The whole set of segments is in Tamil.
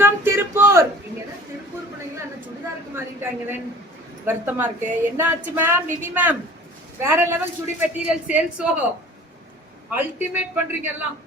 வணக்கம் திருப்பூர். இங்க திருப்பூர் பிள்ளைங்களா என்ன சுடிதாருக்கு மாறிட்டாங்கன்னு வருத்தமா இருக்கு. என்ன ஆச்சு மேம்? நிவி மேம் வேற லெவல் சுடி மெட்டீரியல் சேல்ஸோ அல்டிமேட் பண்றீங்க எல்லாம்.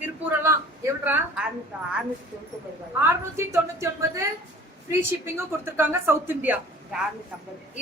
திருப்பூர் எல்லாம் எவ்வளா? 699 ஃப்ரீ ஷிப்பிங்கும் கொடுத்துருக்காங்க. சவுத் இந்தியா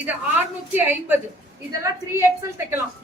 இது 650. இதெல்லாம் 3XL தைக்கலாம்.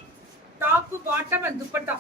Top bottom and dupatta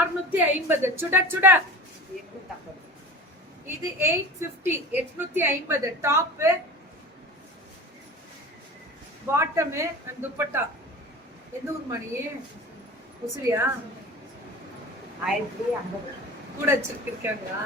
650. சுட சுட இது 850. 850 டாப் பாட்டம் அண்ட் துப்பட்டா. எந்த ஊர் மணி? உசிலியா? 1050 கூட வச்சிருக்காங்களா?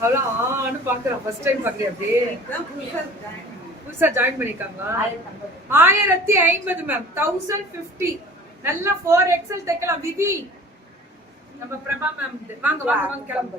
அவ்வளோ ஆன்னு பாக்குறேன். ஃபர்ஸ்ட் டைம் பாக்குறேன். அப்படியே புதுசா ஜாயின் பண்ணிருக்காங்களா? 1050 மேம். 1050 நல்லா 4XL தைக்கலாம். விதி நம்ம பிரபா மேம் வாங்க வாங்க வாங்க கிளம்பு.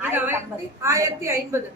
1050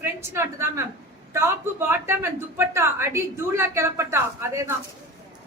பிரெஞ்சு நாட்டு தான் ma'am. Top bottom and dupatta அடி தூளா கிளப்பட்டா அதேதான்.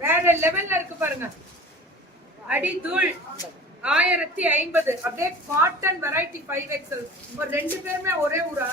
வேற லெவல்ல இருக்கு பாருங்க. அடி தூள் 1050. அப்படியே காட்டன் வெரைட்டி 5XL. இப்போ ரெண்டு பேருமே ஒரே ஊரா?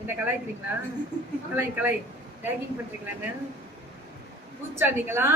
என்ன கலாய்க்கிறீங்களா? கலாய் டேகிங் பண்றீங்களான்னு பூச்சா நீங்களா?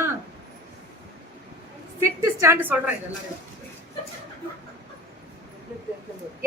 செட் ஸ்டாண்ட் சொல்றேன். இதெல்லாம்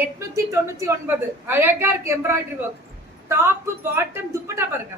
899. அழகா இருக்கு embroidery work. Top bottom dupatta பாருங்க.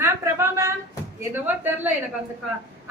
மேம் பிரபா மேம் என்னவோ தெரியல எனக்கு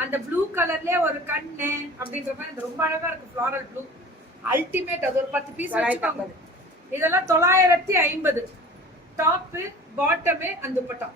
அந்த ப்ளூ கலர்லயே ஒரு கண்ணு அப்படின்ற மாதிரி ரொம்ப அழகா இருக்கு. Floral blue ultimate. அது ஒரு 10 பீஸ் வச்சுக்கோங்க. இதெல்லாம் 950. டாப் பாட்டம் அந்த துப்பட்டா.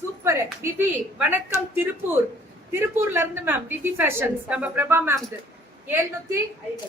சூப்பர். விபி வணக்கம் திருப்பூர். திருப்பூர்ல இருந்து மேம் விபி ஃபேஷன்ஸ் நம்ம பிரபா மேம் 750.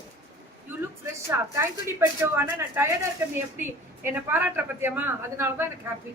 யூ லுக் ஃப்ரெஷ்ஷா. தேங்க் யூ பட்டோ. ஆனா நான் டயர்டா இருக்கேன். நீ எப்படி என்ன பாராட்டுற பத்தியமா? அதனாலதான் எனக்கு ஹாப்பி.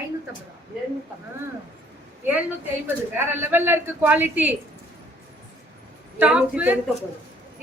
550. 750 வேற லெவல்ல இருக்கு குவாலிட்டி. டாப்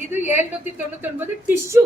இது 799. டிஷ்யூ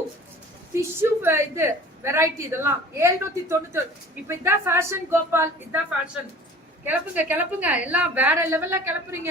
இது வெரைட்டி. இதெல்லாம் 799. இப்ப இதான் ஃபேஷன் கோபால். இதான் ஃபேஷன். கிளப்புங்க எல்லாம் வேற லெவல்ல கிளப்புறீங்க.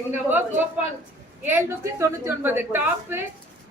என்னவோ கோபால் 799. Top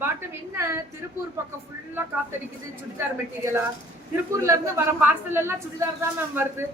bottom. என்ன திருப்பூர் பக்கம் ஃபுல்லா காத்தடிக்குது. சுடிதார் மெட்டீரியலா? திருப்பூர்ல இருந்து வர பார்சல் எல்லாம் சுடிதார் தான் மேம் வருது.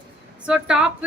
சோ டாப்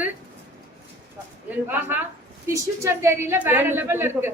டிஷ்யூ சந்தேரியில வேற லெவல்ல இருக்கு.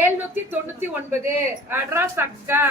799. அட்ரஸ் அக்கா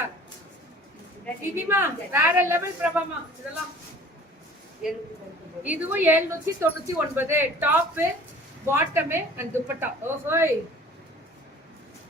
இவிமா வேற லெவல் பிரபாமா. இதெல்லாம் இதுவும் 799. Top bottom and dupatta. ஓஹோய்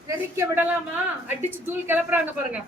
தெரிக்க விடலாமா? அடிச்சு தூள் கிளப்புறாங்க பாருங்க.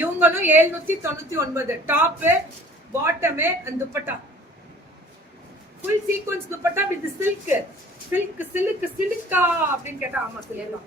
இவங்களும் 799. Top bottom and dupatta full sequence dupatta with சில்கா அப்படின்னு கேட்டா ஆமா சொல்லலாம்.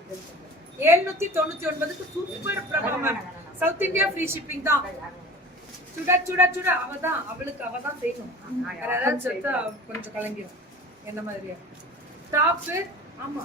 799 super Prabha. South India free shipping தான். சுட அவதான் செய்யணும். கொஞ்சம் கலங்கிடும். என்ன மாதிரியா டாப்? ஆமா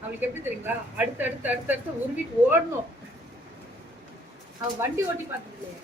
அவளுக்கு எப்படி தெரியுங்களா? அடுத்து உருவிட்டு ஓடணும். அவ வண்டி ஓட்டி பார்த்தது இல்லையா?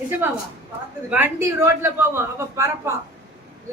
நிஜமாவா? வண்டி ரோட்ல போவோம். அவ பரப்பா இல்ல.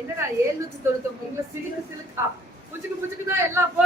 என்னடா 799 சிலுக்கா புச்சுக்குதான் எல்லாம். போ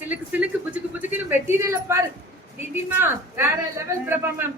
சிலுக்கு புச்சுக்கு மெட்டீரியல் பாரு. திடீர்மா வேற லெவல் பிரபா மேம்.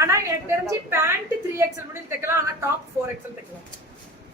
ஆனா எனக்கு தெரிஞ்சு பேண்ட் 3XL முடியல் தைக்கலாம். ஆனா டாப் 4XL தைக்கலாம்.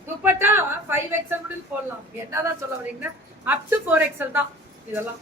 துப்பட்டா 5XL முடியல் போடலாம். என்னதான் சொல்ல வரீங்கன்னா அப் டு 4XL தான். இதெல்லாம்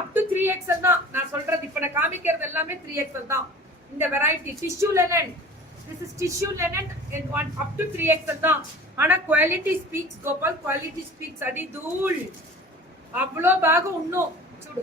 அப் டு 3XL தான் நான் சொல்றது. இப்ப நான் காமிக்கிறது எல்லாமே 3XL தான். இந்த variety tissue linen. This is tissue linen up to 3XL தான். ஆனா quality speaks Gopal. Quality speaks. அடி தூள் அவ்வளோ பாகம் இன்னும் சுடு.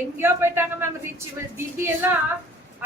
எங்கேயோ போயிட்டாங்க மேம். ரீச் திதி எல்லாம்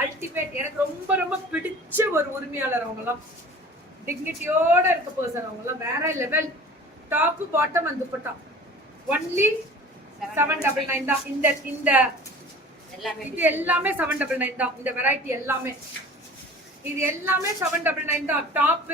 அல்டிமேட். எனக்கு ரொம்ப ரொம்ப பிடிச்ச ஒரு உரிமையாளர். அவங்க எல்லாம் டிக்னிட்டியோட இருக்க பர்சன். அவங்க எல்லாம் வேற லெவல். டாப் பாட்டம் அந்த துப்பட்டா ஒன்லி 799 தான். இந்த இது எல்லாமே 799 தான். இந்த வெரைட்டி எல்லாமே இது எல்லாமே 799 தான். டாப்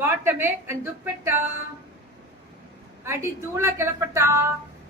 பாட்டம் அண்ட் துப்பட்டா அடி தூள கிளப்பட்டா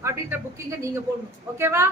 அப்படின்ற புக்கிங்க நீங்க போடணும். ஓகேவா?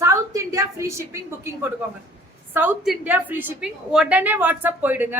South India free shipping booking போட்டுக்கோங்க. South India free shipping. உடனே வாட்ஸ்அப் போயிடுங்க.